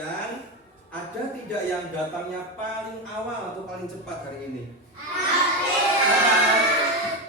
sekalian, ada tidak yang datangnya paling awal atau paling cepat hari ini?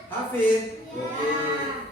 Hafid. Oke,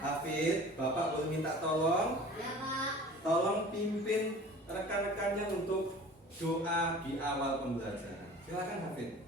Hafid, Bapak boleh minta tolong? Ya, Pak. Tolong pimpin rekan-rekannya untuk doa di awal pembelajaran. Silakan Hafid.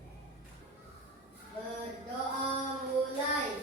Berdoa mulai.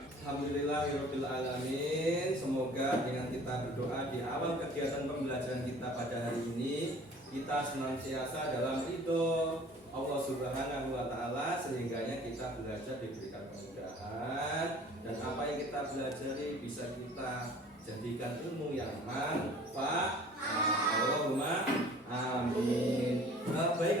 Alhamdulillahirobbilalamin. Semoga dengan kita berdoa di awal kegiatan pembelajaran kita pada hari ini, kita senantiasa dalam ridho Allah Subhanahu wa Ta'ala, sehingganya kita belajar diberikan kemudahan, dan apa yang kita pelajari bisa kita jadikan ilmu yang manfaat. Allahumma amin. Baik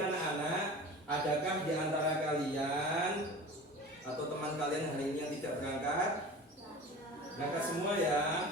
anak-anak, adakah di antara kalian atau teman kalian hari ini yang tidak berangkat? Berangkat semua ya?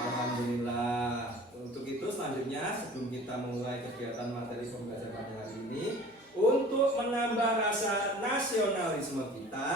Alhamdulillah. Untuk itu selanjutnya sebelum kita memulai kegiatan materi pembelajaran pada hari ini, untuk menambah rasa nasionalisme kita,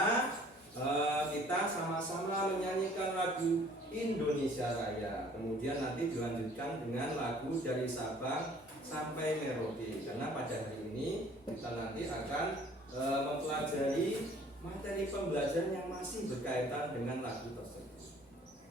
kita sama-sama menyanyikan lagu Indonesia Raya. Kemudian nanti dilanjutkan dengan lagu dari Sabang sampai Merauke. Karena pada hari ini kita nanti akan mempelajari materi pembelajaran yang masih berkaitan dengan lagu tersebut.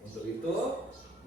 Untuk itu,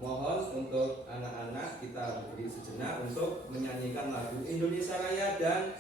mohon untuk anak-anak kita berdiri sejenak untuk menyanyikan lagu Indonesia Raya dan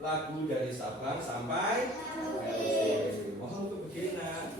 lagu dari Sabang sampai Merauke. Mohon untuk berdiri, nak.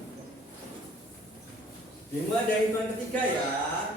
Dimulai dari yang ketiga ya.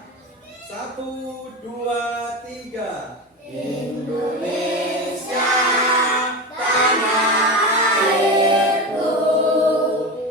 1, 2, 3. Indonesia tanah airku,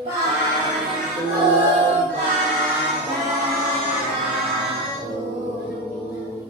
pantun padaku.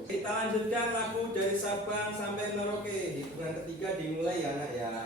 Kita lanjutkan lagu dari Sabang sampai Merauke. Hitungan ketiga dimulai ya nak ya.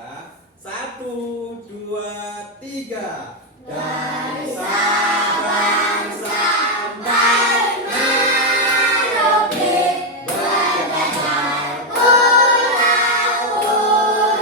1, 2, 3. Dari Sabang sampai Merauke, berdebar pulau-pulau,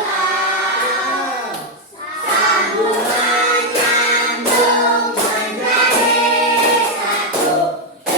sambungan nyambung menjadi satu,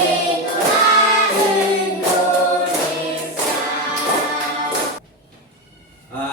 itulah Indonesia.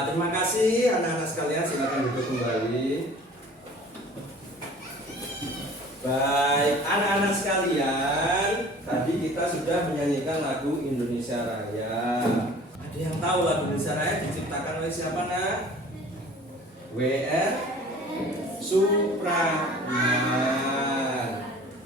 Terima kasih anak-anak sekalian, silakan duduk kembali. Baik, anak-anak sekalian, tadi kita sudah menyanyikan lagu Indonesia Raya. Ada yang tahu lagu Indonesia Raya diciptakan oleh siapa, nak? W.R. Supratman.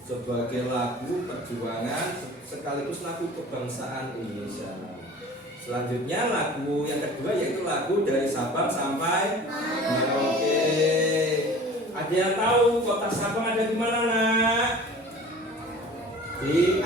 Sebagai lagu perjuangan sekaligus lagu kebangsaan Indonesia. Selanjutnya lagu yang kedua yaitu lagu dari Sabang sampai Merauke. Ada yang tahu kota Sabang ada di mana, nak? Di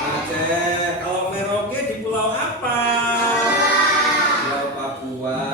Aceh. Kalau Merauke di pulau apa? Pulau Papua.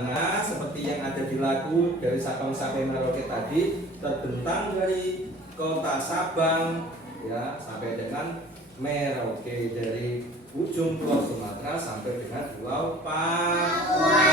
Nah, seperti yang ada di lagu dari Sabang sampai Merauke tadi, terbentang dari kota Sabang ya sampai dengan Merauke, dari ujung Pulau Sumatera sampai dengan Pulau Papua.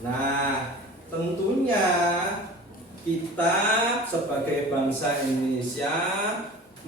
Nah, tentunya kita sebagai bangsa Indonesia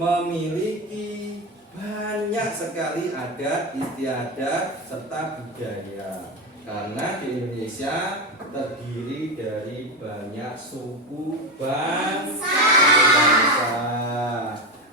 memiliki banyak sekali adat istiadat serta budaya. Karena di Indonesia terdiri dari banyak suku bangsa.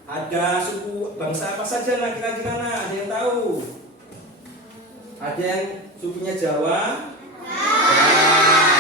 Ada suku bangsa apa saja, nak, kira-kira, nak? Ada yang tahu? Ada yang sukunya Jawa?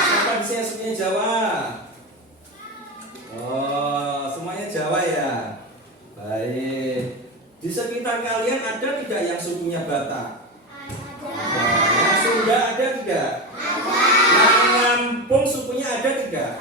Siapa di sini sukunya Jawa? Oh, semuanya Jawa ya. Baik. Di sekitar kalian ada tidak yang sukunya Batak? Ada. Yang Sunda ada tidak? Yang Lampung sukunya ada tidak?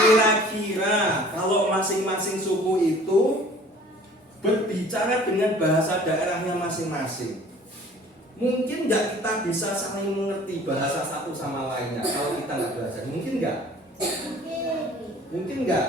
Kira-kira kalau masing-masing suku itu berbicara dengan bahasa daerahnya masing-masing, mungkin nggak kita bisa saling mengerti bahasa satu sama lainnya kalau kita nggak belajar? Mungkin nggak? Mungkin nggak?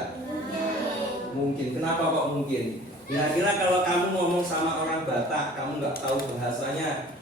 Mungkin. Kenapa kok mungkin? Kira-kira kalau kamu ngomong sama orang Batak, kamu nggak tahu bahasanya,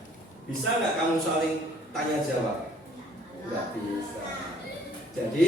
bisa nggak kamu saling tanya jawab? Nggak bisa. Jadi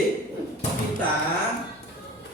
kita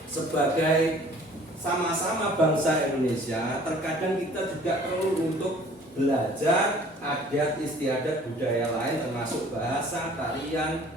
sebagai sama-sama bangsa Indonesia, terkadang kita juga perlu untuk belajar adat istiadat budaya lain, termasuk bahasa, tarian,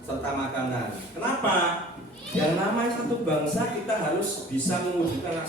serta makanan. Kenapa? Yang namanya satu bangsa, kita harus bisa mewujudkan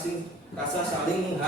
rasa saling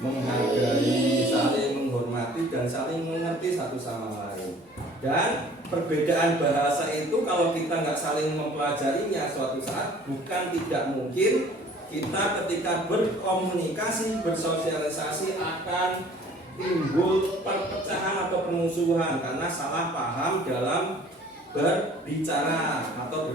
menghargai, saling menghormati, dan saling mengerti satu sama lain. Dan perbedaan bahasa itu kalau kita nggak saling mempelajarinya, suatu saat bukan tidak mungkin kita ketika berkomunikasi, bersosialisasi akan timbul perpecahan atau permusuhan karena salah paham dalam berbicara atau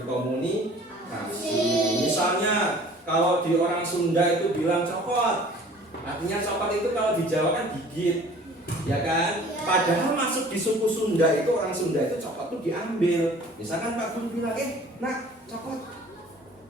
berkomunikasi. Misalnya kalau di orang Sunda itu bilang cokot, artinya cokot itu kalau di Jawa kan gigit, ya kan? Padahal masuk di suku Sunda itu, orang Sunda itu cokot itu diambil. Misalkan Pak Guru bilang, nak cokot.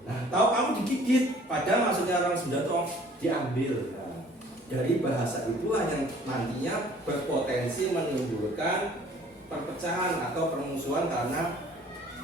Nah, tahu kamu digigit, padahal maksudnya orang Sunda itu diambil. Nah, dari bahasa itulah yang nantinya berpotensi menimbulkan perpecahan atau permusuhan karena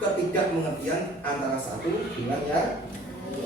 ketidakmengertian antara satu dengan yang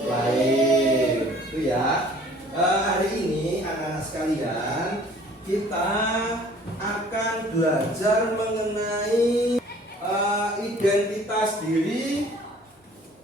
lain. Itu ya. Hari ini anak-anak sekalian, kita akan belajar mengenai identitas diri,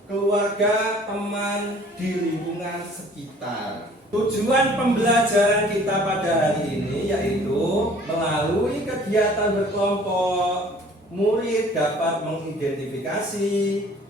keluarga, teman di lingkungan sekitar. Tujuan pembelajaran kita pada hari ini yaitu melalui kegiatan berkelompok, murid dapat mengidentifikasi,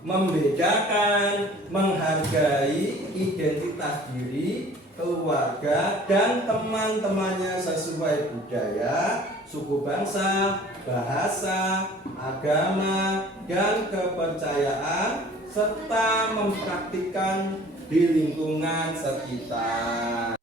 membedakan, menghargai identitas diri, keluarga, dan teman-temannya sesuai budaya, suku bangsa, bahasa, agama, dan kepercayaan, serta mempraktikkan di lingkungan sekitar.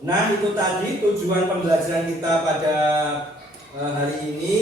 Nah, itu tadi tujuan pembelajaran kita pada hari ini.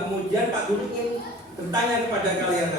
Kemudian Pak Guru ingin bertanya kepada kalian,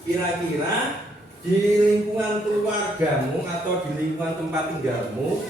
kira-kira di lingkungan keluargamu atau di lingkungan tempat tinggalmu,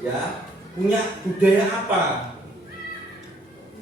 ya, punya budaya apa?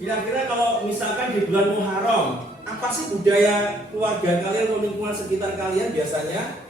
Kira-kira kalau misalkan di bulan Muharram, apa sih budaya keluarga kalian atau lingkungan sekitar kalian biasanya?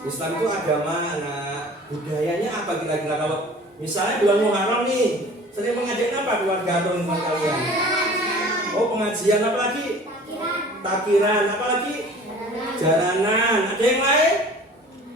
Islam itu agama, budayanya apa kira-kira kalau misalnya bulan Muharram nih, sering mengadakan apa keluarga atau lingkungan kalian? Oh, pengajian, apa lagi? Takiran, apa lagi? Jaranan. Ada yang lain?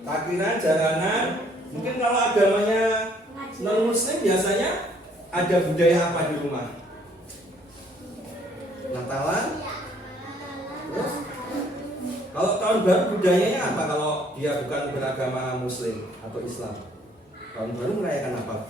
Takiran, jaranan. Mungkin kalau agamanya non muslim biasanya ada budaya apa di rumah? Natalan? Terus? Kalau tahun baru budayanya apa kalau dia bukan beragama muslim atau Islam? Tahun baru merayakan apa?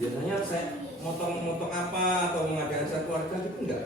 Biasanya saya motong-motong apa atau mengadakan acara keluarga gitu enggak?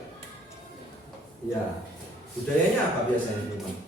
Ya, budayanya apa biasanya di rumah?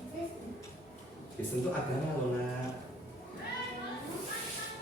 Kristen itu agama loh, nak.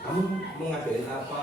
Kamu mengadain apa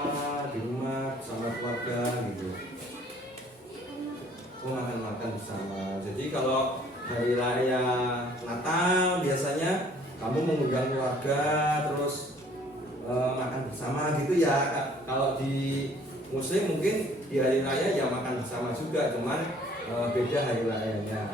di rumah sama keluarga gitu? Makan-makan bersama. Jadi kalau hari raya Natal biasanya kamu mengundang keluarga terus makan bersama gitu ya. Kalau di Muslim mungkin di hari raya ya makan bersama juga, cuman beda hari rayanya,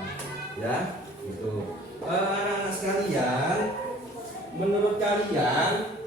ya gitu. Anak-anak sekalian, menurut kalian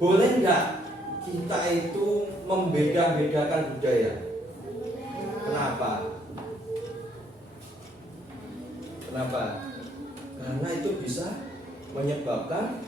boleh nggak kita itu membeda-bedakan budaya? Kenapa? Kenapa? Karena itu bisa menyebabkan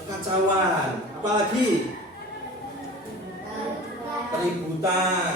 kekacauan, apalagi keributan,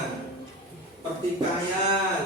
pertikaian,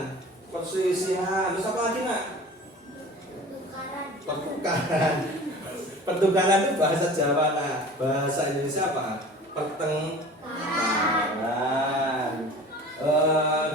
perselisihan, terus apa lagi nak? Pertukaran. Pertukaran itu bahasa Jawa, nah bahasa Indonesia apa? Pertengkaran.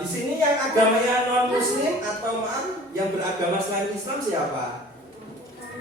Di sini yang agamanya non Muslim atau maaf yang beragama selain Islam siapa?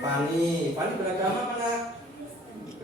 Fani beragama mana?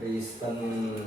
Kristen.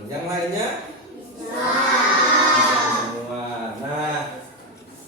Yang lainnya? Islam semua. Nah,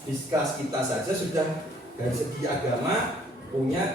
di kelas kita saja sudah dari segi agama punya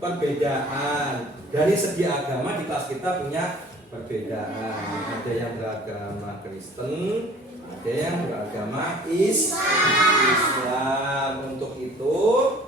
perbedaan. Dari segi agama di kelas kita punya perbedaan. Ada yang beragama Kristen, ada yang beragama Islam. Untuk itu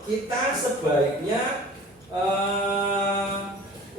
kita sebaiknya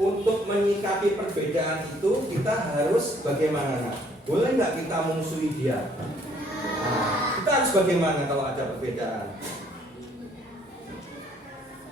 untuk menyikapi perbedaan itu kita harus bagaimana? Boleh nggak kita memusuhi dia? Nah, kita harus bagaimana kalau ada perbedaan?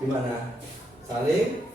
Gimana? Saling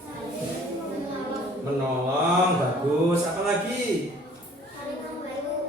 menolong, bagus. Apalagi?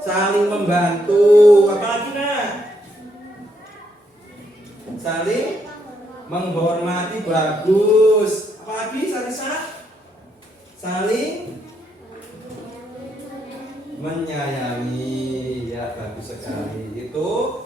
Saling membantu. Apalagi nak? Saling menghormati, bagus. Apalagi Sarisa? Saling menyayangi, ya bagus sekali. Itu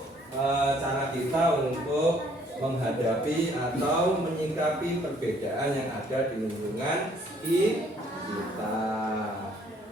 cara kita untuk menghadapi atau menyikapi perbedaan yang ada di lingkungan kita.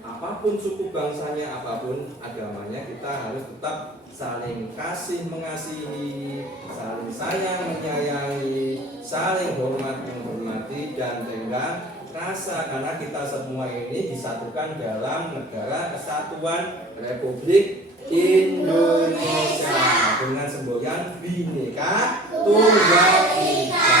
Apapun suku bangsanya, apapun agamanya, kita harus tetap saling kasih mengasihi, saling sayang menyayangi, saling hormat menghormati dan tenggang rasa, karena kita semua ini disatukan dalam Negara Kesatuan Republik Indonesia dengan semboyan Bhinneka Tunggal Ika.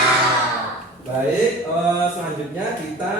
Baik, selanjutnya kita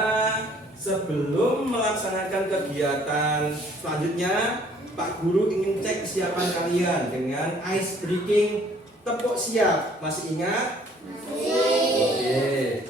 sebelum melaksanakan kegiatan selanjutnya, Pak Guru ingin cek kesiapan kalian dengan ice breaking. Tepuk siap, masih ingat? Masih. Oke.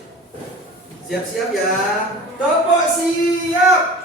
Siap-siap ya. Tepuk siap.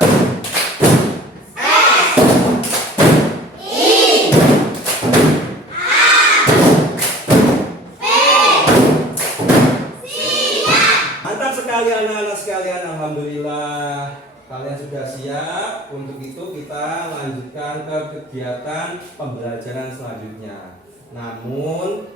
Mantap sekali anak-anak sekalian, alhamdulillah kalian sudah siap. Untuk itu kita lanjutkan ke kegiatan pembelajaran selanjutnya. Namun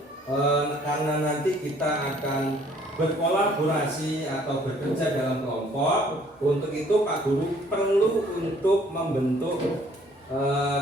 karena nanti kita akan berkolaborasi atau bekerja dalam kelompok, untuk itu Pak Guru perlu untuk membentuk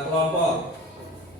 kelompok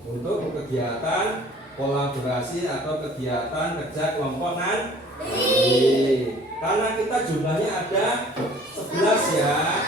untuk kegiatan kolaborasi atau kegiatan kerja kelompok nanti. Karena kita jumlahnya ada 11 ya,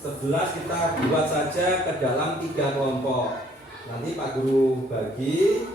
11 kita buat saja ke dalam 3 kelompok. Nanti Pak Guru bagi.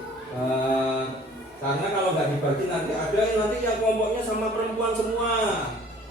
Karena kalau nggak dibagi nanti ada yang kelompoknya sama perempuan semua,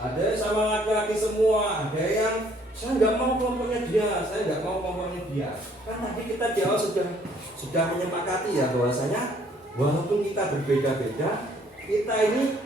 ada sama laki-laki semua, ada yang saya nggak mau kelompoknya dia, saya nggak mau kelompoknya dia. Kan tadi kita di awal sudah menyepakati ya bahwasanya walaupun kita berbeda-beda, kita ini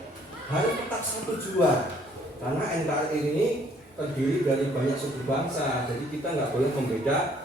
harus tetap satu tujuan. Karena NKRI ini terdiri dari banyak suku bangsa, jadi kita nggak boleh membedakan.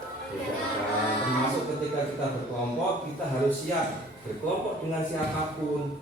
Termasuk ketika kita berkelompok, kita harus siap berkelompok dengan siapapun.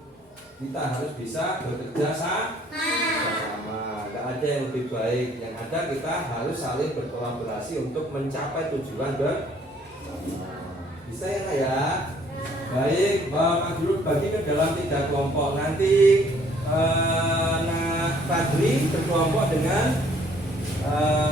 Kita harus bisa bekerja sama. Gak ada yang lebih baik. Yang ada kita harus saling berkolaborasi untuk mencapai tujuan bersama. Bisa ya Kak ya? Baik, Pak Guru bagi ke dalam 3 kelompok. Nanti Fadri berkelompok dengan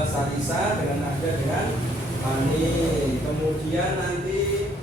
Sarisa, dengan Nahda, dengan Fani. Kemudian nanti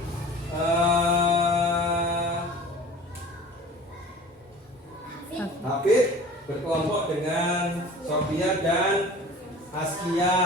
Hafid berkelompok dengan Sofia dan Askia.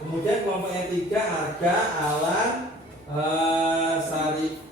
Kemudian kelompok yang 3 Arga, Alan,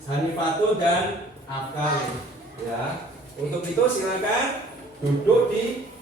Hanifatul dan Afkan. Ya. Untuk itu silakan duduk di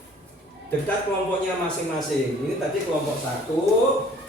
dekat kelompoknya masing-masing. Ini tadi kelompok 1,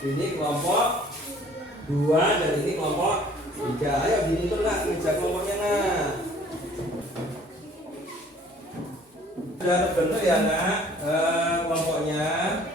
ini kelompok 2, dan ini kelompok 3. Ayo gini tuh nak, meja kelompoknya nak. Sudah terbentuk ya nak kelompoknya,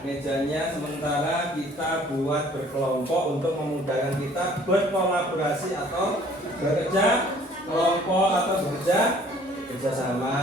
mejanya. Sementara kita buat berkelompok untuk memudahkan kita berkolaborasi atau bekerja kelompok atau bekerja sama.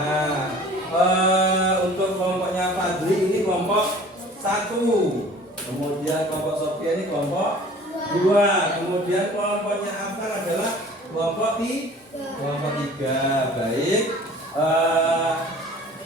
Untuk kelompoknya Fadli ini kelompok 1. Kemudian kelompok Sophia ini kelompok 2. Kemudian kelompoknya Afan adalah kelompok 3. Baik.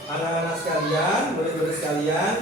Anak-anak sekalian, murid-murid sekalian,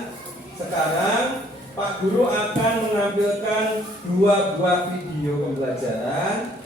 sekarang Pak Guru akan menampilkan 2 buah video pembelajaran.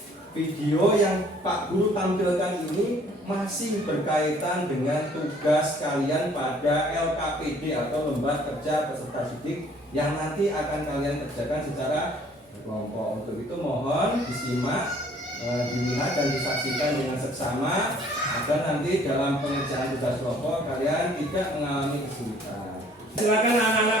Video yang Pak Guru tampilkan ini masih berkaitan dengan tugas kalian pada LKPD atau Lembar Kerja Peserta Didik yang nanti akan kalian kerjakan secara kelompok. Untuk itu mohon disimak, dilihat dan disaksikan dengan seksama agar nanti dalam pengerjaan tugas kelompok kalian tidak mengalami kesulitan. Silakan anak-anak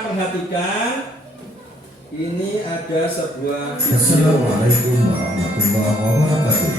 perhatikan. Ini ada sebuah video. Assalamualaikum warahmatullahi wabarakatuh.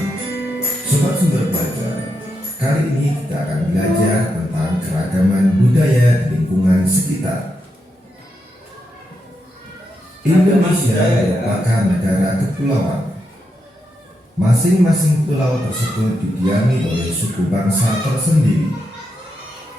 Sobat Sumber Belajar, kali ini kita akan belajar tentang keragaman budaya di lingkungan sekitar. Indonesia merupakan negara kepulauan. Masing-masing pulau tersebut didiami oleh suku bangsa tersendiri.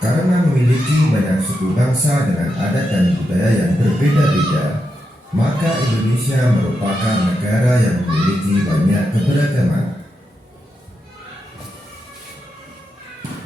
Karena memiliki banyak suku bangsa dengan adat dan budaya yang berbeda-beda, maka Indonesia merupakan negara yang memiliki banyak keberagaman.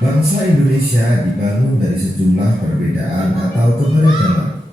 Bangsa Indonesia dibangun dari sejumlah perbedaan atau keberagaman.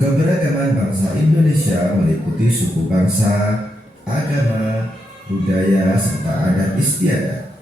Keberagaman bangsa Indonesia meliputi suku bangsa, agama, budaya, serta adat istiadat.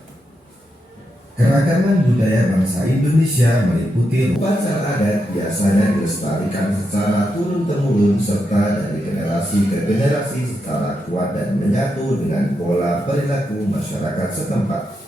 Keragaman budaya bangsa Indonesia meliputi upacara adat biasanya dilestarikan secara turun-temurun serta dari generasi ke generasi secara kuat dan menyatu dengan pola perilaku masyarakat setempat.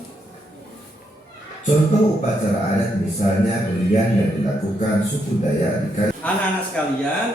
Contoh upacara adat misalnya belian yang dilakukan suku Dayak di Kalimantan. Anak-anak sekalian,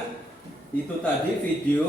itu tadi video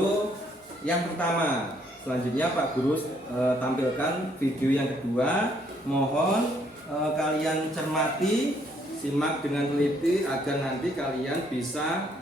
yang pertama. Selanjutnya Pak Guru tampilkan video yang kedua. Mohon kalian cermati, simak dengan teliti agar nanti kalian bisa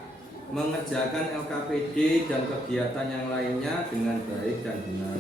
mengerjakan LKPD dan kegiatan yang lainnya dengan baik dan benar.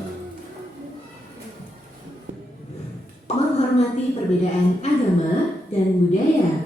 Menghormati perbedaan agama dan budaya.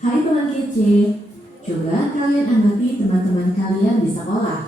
Hai pelangkit C, coba kalian amati teman-teman kalian di sekolah.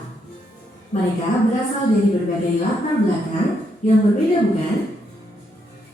Mereka berasal dari berbagai latar belakang yang berbeda, bukan?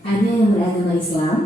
Ada yang beragama Islam,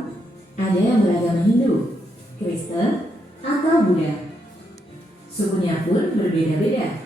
ada yang beragama Hindu, Kristen, atau Buddha. Sukunya pun berbeda-beda.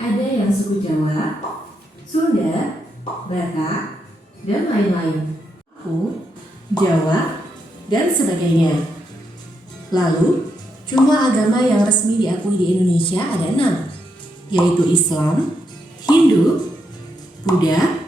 Ada yang suku Jawa, Sunda, Batak, dan lain-lain. Jawa, dan sebagainya. Lalu, jumlah agama yang resmi diakui di Indonesia ada 6, yaitu Islam, Hindu, Buddha,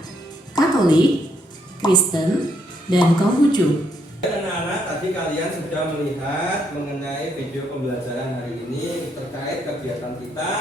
Katolik, Kristen, dan Konghucu. Anak-anak, tadi kalian sudah melihat mengenai video pembelajaran hari ini terkait kegiatan kita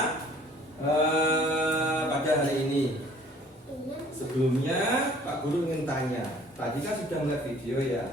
pada hari ini. Sebelumnya Pak Guru ingin tanya, tadi kan sudah melihat video ya.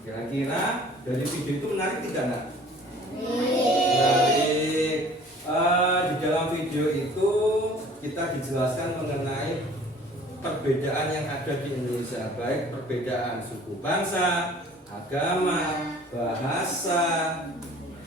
Kira-kira dari video itu menarik tidak, Nak? Menarik. Di dalam video itu kita dijelaskan mengenai perbedaan yang ada di Indonesia, baik perbedaan suku bangsa, agama, bahasa,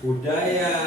budaya,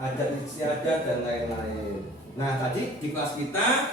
adat istiadat dan lain-lain. Nah, tadi di kelas kita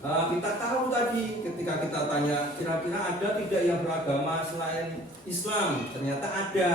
tahu tadi ketika kita tanya kira-kira ada tidak yang beragama selain Islam, ternyata ada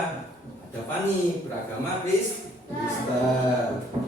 Fani beragama Kristen.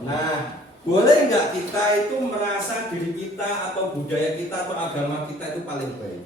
Nah, boleh nggak kita itu merasa diri kita atau budaya kita atau agama kita itu paling baik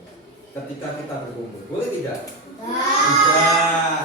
ketika kita berkumpul? Boleh tidak? Tidak.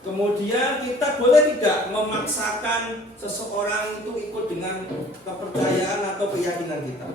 Kemudian kita boleh tidak memaksakan seseorang itu ikut dengan kepercayaan atau keyakinan kita?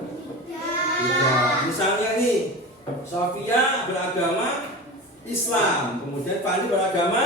Tidak. Misalnya nih, Sophia beragama Islam, kemudian Fani beragama,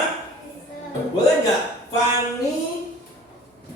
boleh nggak Fani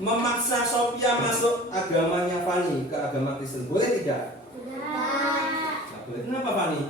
memaksa Sophia masuk agamanya Fani ke agama Kristen? Boleh tidak? Tidak. Boleh. Kenapa Fani?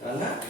Karena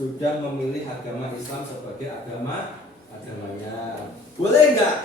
sudah memilih agama Islam sebagai agamanya. Boleh nggak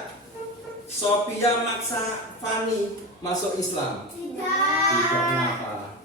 Sophia maksa Fani masuk Islam? Tidak. Kenapa?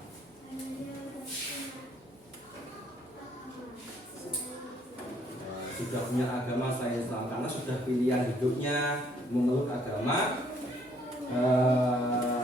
sudah punya agama selain Islam, karena sudah pilihan hidupnya memeluk agama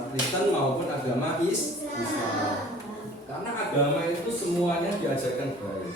Kristen maupun agama Islam. Karena agama itu semuanya diajarkan baik.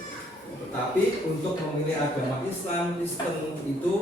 Tetapi untuk memilih agama Islam, Kristen itu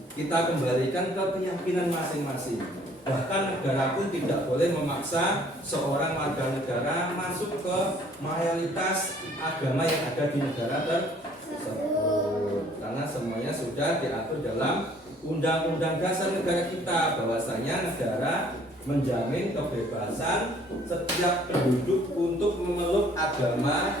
kita kembalikan ke keyakinan masing-masing. Bahkan negara pun tidak boleh memaksa seorang warga negara masuk ke mayoritas agama yang ada di negara tersebut. Karena semuanya sudah diatur dalam Undang-Undang Dasar negara kita, bahwasanya negara menjamin kebebasan setiap penduduk untuk memeluk agama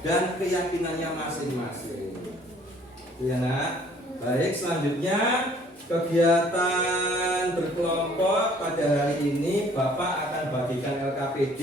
dan keyakinannya masing-masing. Ya, nak? Baik, selanjutnya kegiatan berkelompok pada hari ini Bapak akan bagikan LKPD.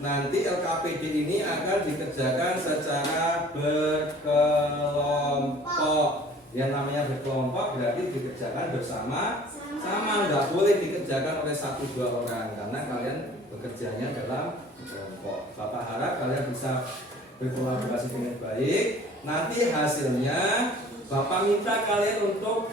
Nanti LKPD ini akan dikerjakan secara berkelompok. Yang namanya berkelompok berarti dikerjakan bersama-sama, nggak boleh dikerjakan oleh 1-2 orang karena kalian bekerjanya dalam kelompok. Bapak harap kalian bisa berkolaborasi dengan baik. Nanti hasilnya Bapak minta kalian untuk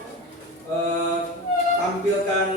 tampilkan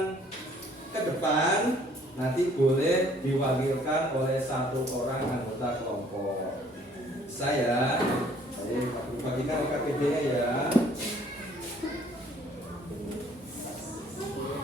ke depan. Nanti boleh diwakilkan oleh 1 orang anggota kelompok. Saya bagikan LKPD-nya ya.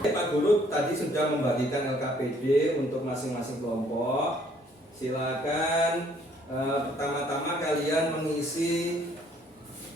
Pak Guru tadi sudah membagikan LKPD untuk masing-masing kelompok. Silakan pertama-tama kalian mengisi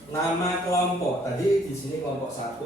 nama kelompok. Tadi di sini kelompok 1,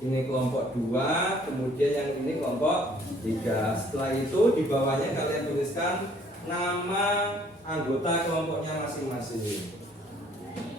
ini kelompok 2, kemudian yang ini kelompok 3. Setelah itu di bawahnya kalian tuliskan nama anggota kelompoknya masing-masing.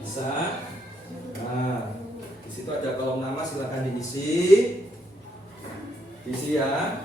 Bisa? Nah, di situ ada kolom nama, silakan diisi. Isi ya.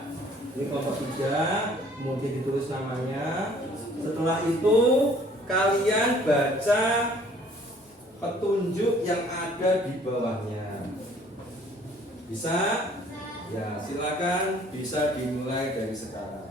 Ini kelompok 3, kemudian ditulis namanya. Setelah itu kalian baca petunjuk yang ada di bawahnya. Bisa? Ya, silakan, bisa dimulai dari sekarang.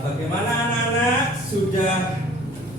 Bagaimana anak-anak? Sudah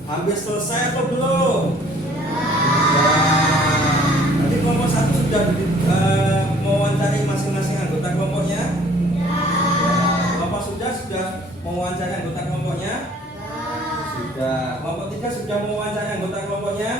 hampir selesai atau belum? Nanti kelompok 1 sudah mewawancari masing-masing anggota kelompoknya? Kelompok sudah mewawancari anggota kelompoknya? Sudah. Kelompok 3 sudah mewawancari anggota kelompoknya?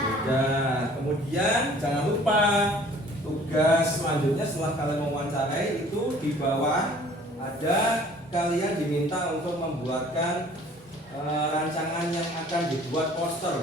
Sudah. Kemudian jangan lupa tugas selanjutnya setelah kalian mewawancarai itu di bawah ada kalian diminta untuk membuatkan rancangan yang akan dibuat poster.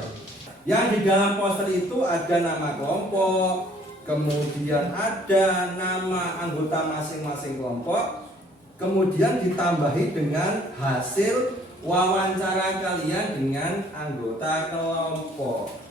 Yang di dalam poster itu ada nama kelompok, kemudian ada nama anggota masing-masing kelompok, kemudian ditambahi dengan hasil wawancara kalian dengan anggota kelompok.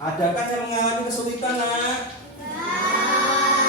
Adakah yang mengalami kesulitan, nak?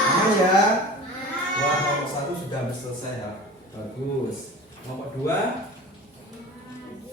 Aman ya? Wah, kelompok 1 sudah selesai ya. Bagus. Kelompok 2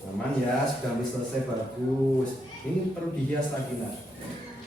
aman ya, sudah selesai, bagus. Ini perlu dihias lagi, nak.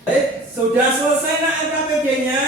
Baik, sudah selesai nak LKPD-nya?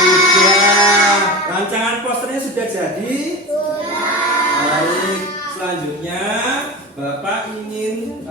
Sudah. Rancangan posternya sudah jadi? Sudah. Baik, selanjutnya Bapak ingin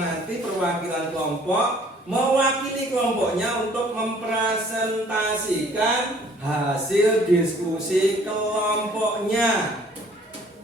nanti perwakilan kelompok mewakili kelompoknya untuk mempresentasikan hasil diskusi kelompoknya.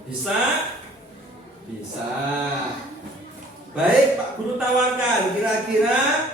Bisa? Bisa. Baik, Pak Guru tawarkan, kira-kira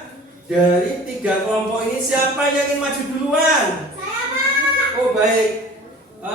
dari 3 kelompok ini siapa yang ingin maju duluan? Saya, Pak. Oh, baik.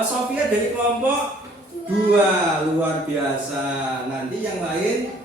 Sofia dari kelompok 2, luar biasa. Nanti yang lain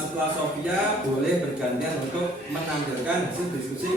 setelah Sofia boleh bergantian untuk menampilkan hasil diskusi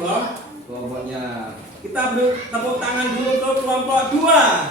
kelompoknya. Kita beri tepuk tangan dulu untuk kelompok 2.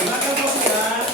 Silakan Sofia.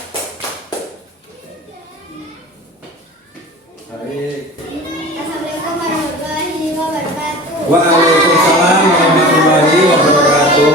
Baik. Assalamualaikum warahmatullahi wabarakatuh. Waalaikumsalam warahmatullahi wabarakatuh.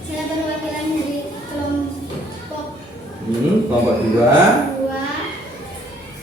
Saya perwakilan dari kelompok Kelompok 2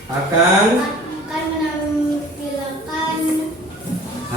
akan menampilkan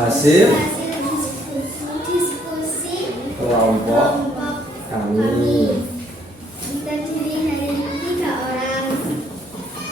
hasil diskusi kelompok kami. terdiri dari 3 orang.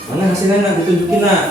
Mana hasilnya nak ditunjukin nak?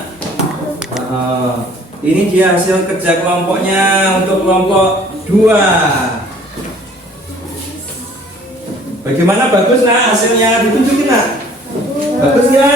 Ini dia hasil kerja kelompoknya untuk kelompok 2. Bagaimana, bagus nak hasilnya? Ditunjukin nak? Bagus ya?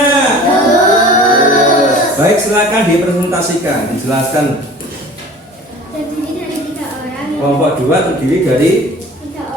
Baik, silakan dipresentasikan, dijelaskan. Terdiri dari 3 orang. Kelompok 2 terdiri dari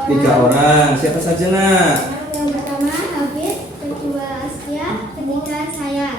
3 orang. Siapa saja nak? Yang pertama Habib, kedua Askia, ketiga saya.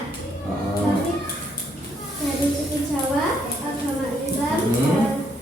Habib dari suku Jawa, agama Islam,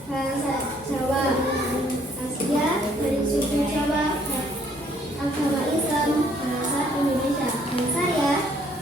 bahasa Jawa. Askia dari suku Jawa, agama Islam, bahasa Indonesia. Dan saya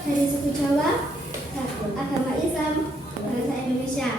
dari suku Jawa, agama Islam, bahasa Indonesia.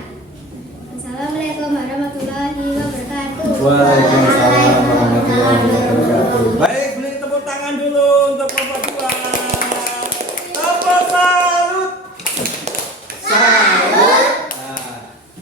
Assalamualaikum warahmatullahi wabarakatuh. Waalaikumsalam warahmatullahi wabarakatuh. Baik, beri tepuk tangan dulu untuk kelompok 2. Tepuk salut. Salut. Nah,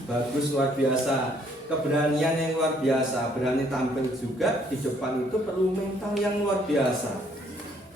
bagus, luar biasa. Keberanian yang luar biasa, berani tampil juga di depan itu perlu mental yang luar biasa.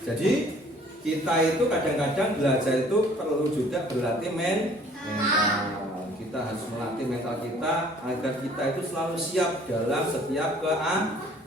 Jadi kita itu kadang-kadang belajar itu perlu juga berlatih mental. Kita harus melatih mental kita agar kita itu selalu siap dalam setiap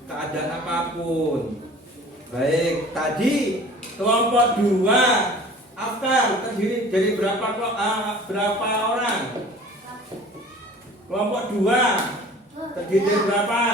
keadaan apapun. Baik, tadi kelompok 2 Afkar terdiri dari berapa orang? Kelompok 2 terdiri dari berapa?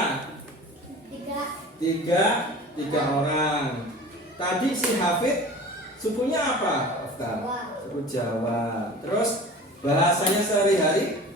3 orang. Tadi si Hafid sukunya apa, Afkar? Suku Jawa. Terus bahasanya sehari-hari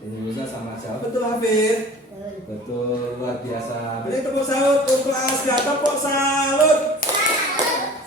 Indonesia sama Jawa. Betul, Hafid? Betul, luar biasa. Beri tepuk salut untuk Asga. Tepuk salut.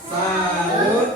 Salut.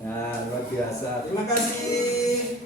Nah, luar biasa. Terima kasih.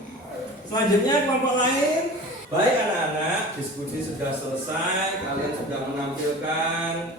Selanjutnya kelompok lain. Baik anak-anak, diskusi sudah selesai. Kalian sudah menampilkan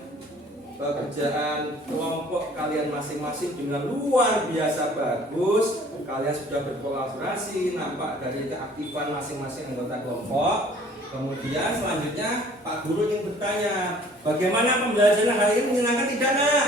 pekerjaan kelompok kalian masing-masing dengan luar biasa bagus. Kalian sudah berkolaborasi, nampak dari keaktifan masing-masing anggota kelompok. Kemudian selanjutnya Pak Guru ingin bertanya, bagaimana pembelajaran hari ini, menyenangkan tidak nak?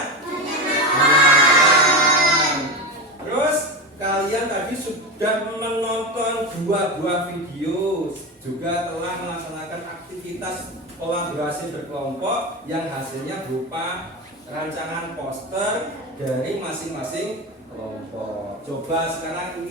Terus kalian tadi sudah menonton 2 buah video, juga telah melaksanakan aktivitas kolaborasi berkelompok yang hasilnya berupa rancangan poster dari masing-masing kelompok. Coba sekarang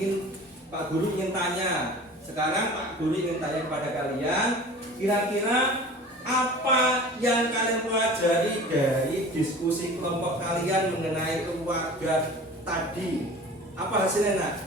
Pak Guru ingin tanya. Sekarang Pak Guru ingin tanya kepada kalian, kira-kira apa yang kalian pelajari dari diskusi kelompok kalian mengenai keluarga tadi? Apa hasilnya nak?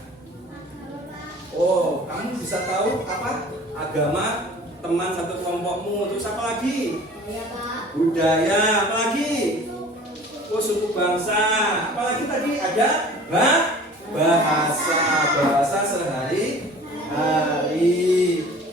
Oh, kamu bisa tahu apa? Agama teman satu kelompokmu. Terus apa lagi? Budaya. Apa lagi? Oh, suku bangsa. Apa lagi tadi? Ada bahasa sehari-hari.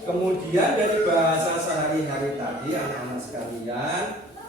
Kemudian dari bahasa sehari-hari tadi anak-anak sekalian,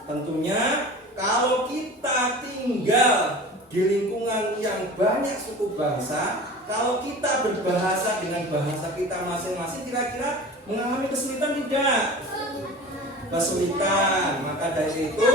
tentunya kalau kita tinggal di lingkungan yang banyak suku bangsa, kalau kita berbahasa dengan bahasa kita masing-masing, kira-kira mengalami kesulitan tidak? Kesulitan. Maka dari itu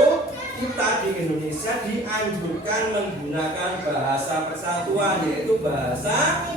kita di Indonesia dianjurkan menggunakan bahasa persatuan, yaitu bahasa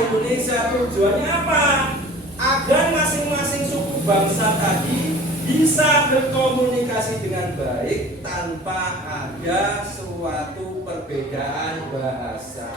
Indonesia. Tujuannya apa? Agar masing-masing suku bangsa tadi bisa berkomunikasi dengan baik tanpa ada suatu perbedaan bahasa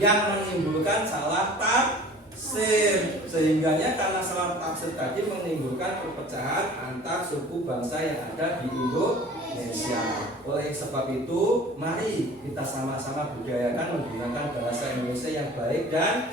yang menimbulkan salah tafsir. Sehingganya karena salah tafsir tadi menimbulkan perpecahan antar suku bangsa yang ada di Indonesia. Oleh sebab itu, mari kita sama-sama budayakan menggunakan bahasa Indonesia yang baik dan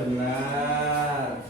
benar.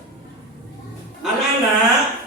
Anak-anak,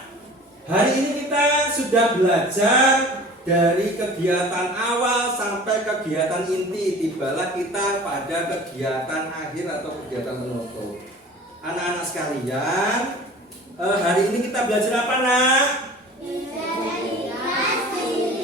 hari ini kita sudah belajar dari kegiatan awal sampai kegiatan inti. Tibalah kita pada kegiatan akhir atau kegiatan penutup. Anak-anak sekalian, hari ini kita belajar apa nak?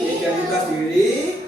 Identitas diri,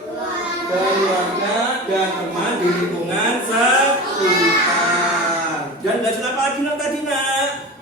keluarga, dan teman di lingkungan sekitar. Dan belajar apa lagi nak tadi nak?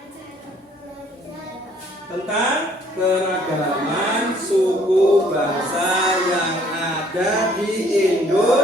tentang keragaman suku bangsa yang ada di Indonesia.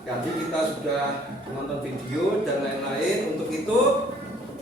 Jadi kita sudah menonton video dan lain-lain. Untuk itu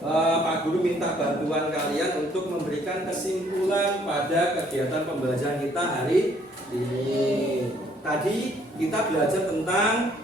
Pak Guru minta bantuan kalian untuk memberikan kesimpulan pada kegiatan pembelajaran kita hari ini. Tadi kita belajar tentang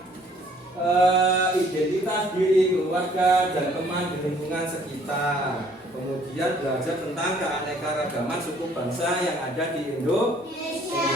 identitas diri, keluarga, dan teman di lingkungan sekitar. Kemudian belajar tentang keanekaragaman suku bangsa yang ada di Indonesia.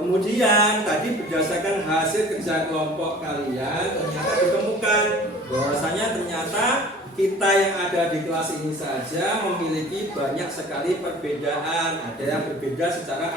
Kemudian tadi berdasarkan hasil kerja kelompok kalian ternyata ditemukan bahwasanya ternyata kita yang ada di kelas ini saja memiliki banyak sekali perbedaan. Ada yang berbeda secara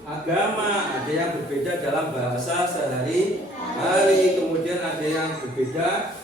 agama, ada yang berbeda dalam bahasa sehari-hari, kemudian ada yang berbeda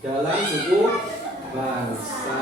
dalam suku bangsa.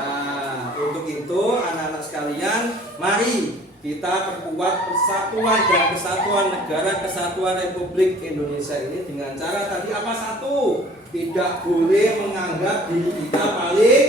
Untuk itu anak-anak sekalian, mari kita perkuat persatuan dan kesatuan negara kesatuan Republik Indonesia ini dengan cara tadi apa? Satu, tidak boleh menganggap diri kita paling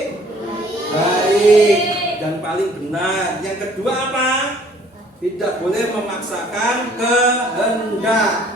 baik dan paling benar. Yang kedua apa? Tidak boleh memaksakan kehendak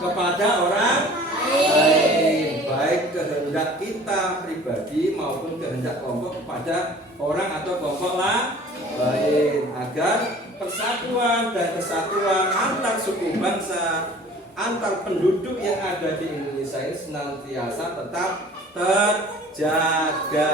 kepada orang lain, baik kehendak kita pribadi maupun kehendak kelompok kepada orang atau kelompok lain, agar persatuan dan kesatuan antar suku bangsa, antar penduduk yang ada di Indonesia ini senantiasa tetap terjaga.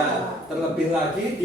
Terlebih lagi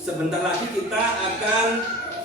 sebentar lagi kita akan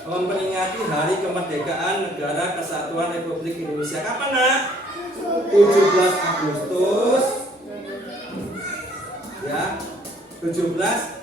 memperingati Hari Kemerdekaan Negara Kesatuan Republik Indonesia. Kapan, Nak? 17 Agustus. Ya, 17.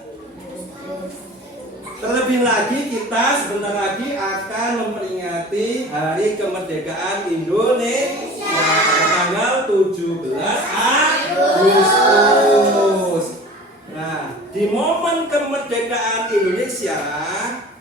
Terlebih lagi kita sebentar lagi akan memperingati Hari Kemerdekaan Indonesia pada tanggal 17 Agustus. Nah, di momen kemerdekaan Indonesia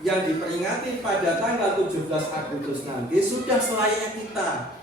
yang diperingati pada tanggal 17 Agustus nanti sudah selayaknya kita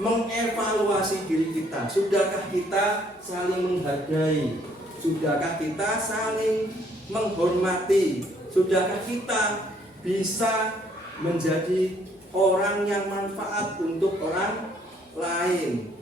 mengevaluasi diri kita. Sudahkah kita saling menghargai? Sudahkah kita saling menghormati? Sudahkah kita bisa menjadi orang yang manfaat untuk orang lain?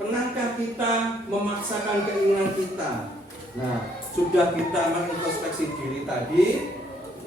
Pernahkah kita memaksakan keinginan kita? Nah, sudah kita mengintrospeksi diri tadi,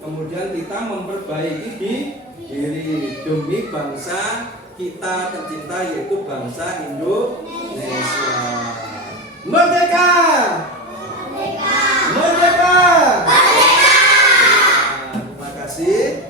kemudian kita memperbaiki diri demi bangsa kita tercinta, yaitu bangsa Indonesia. Merdeka! Merdeka! Merdeka! Merdeka! Terima kasih.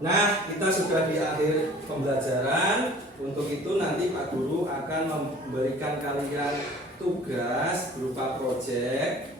Nah, kita sudah di akhir pembelajaran. Untuk itu nanti Pak Guru akan memberikan kalian tugas berupa proyek.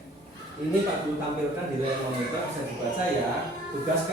Ini Pak Guru tampilkan di layar monitor, bisa dibaca ya. Tugas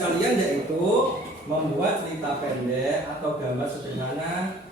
kalian yaitu membuat cerita pendek atau gambar sederhana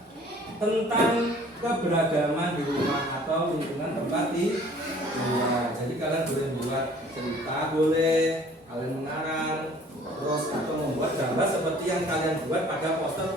tentang keberagaman di rumah atau lingkungan tempat tinggal. Jadi kalian boleh buat cerita, boleh kalian mengarang, terus atau membuat gambar seperti yang kalian buat pada poster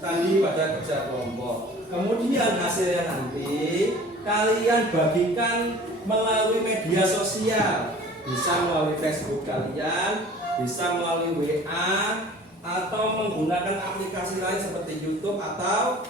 tadi pada kerja kelompok. Kemudian hasilnya nanti kalian bagikan melalui media sosial, bisa melalui Facebook kalian, bisa melalui WA, atau menggunakan aplikasi lain seperti YouTube atau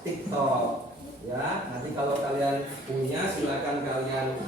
TikTok. Ya, nanti kalau kalian punya silakan kalian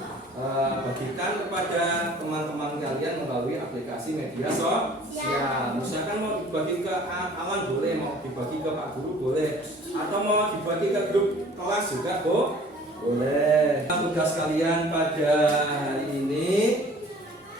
bagikan kepada teman-teman kalian melalui aplikasi media sosial. Misalkan mau dibagi ke Alan boleh, mau dibagi ke Pak Guru boleh, atau mau dibagi ke grup kelas juga boleh. Tugas kalian pada hari ini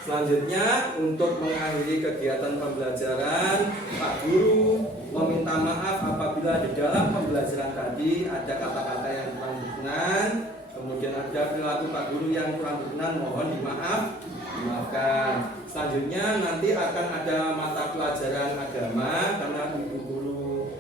selanjutnya untuk mengakhiri kegiatan pembelajaran, Pak Guru meminta maaf apabila di dalam pembelajaran tadi ada kata-kata yang kurang berkenan, kemudian ada perilaku Pak Guru yang kurang berkenan, mohon dimaafkan. Selanjutnya nanti akan ada mata pelajaran agama, karena ibu guru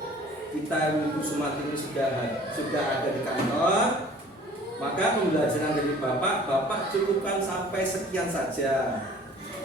kita, Ibu Sumarti ini sudah ada di kantor. Maka pembelajaran dari Bapak cukupkan sampai sekian saja.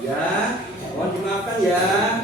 Ya, mohon dimaafkan ya.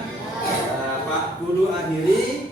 Pak Guru akhiri.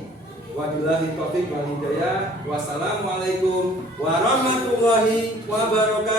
Wabillahi taufiq wal hidayah. Wassalamualaikum warahmatullahi wabarakatuh.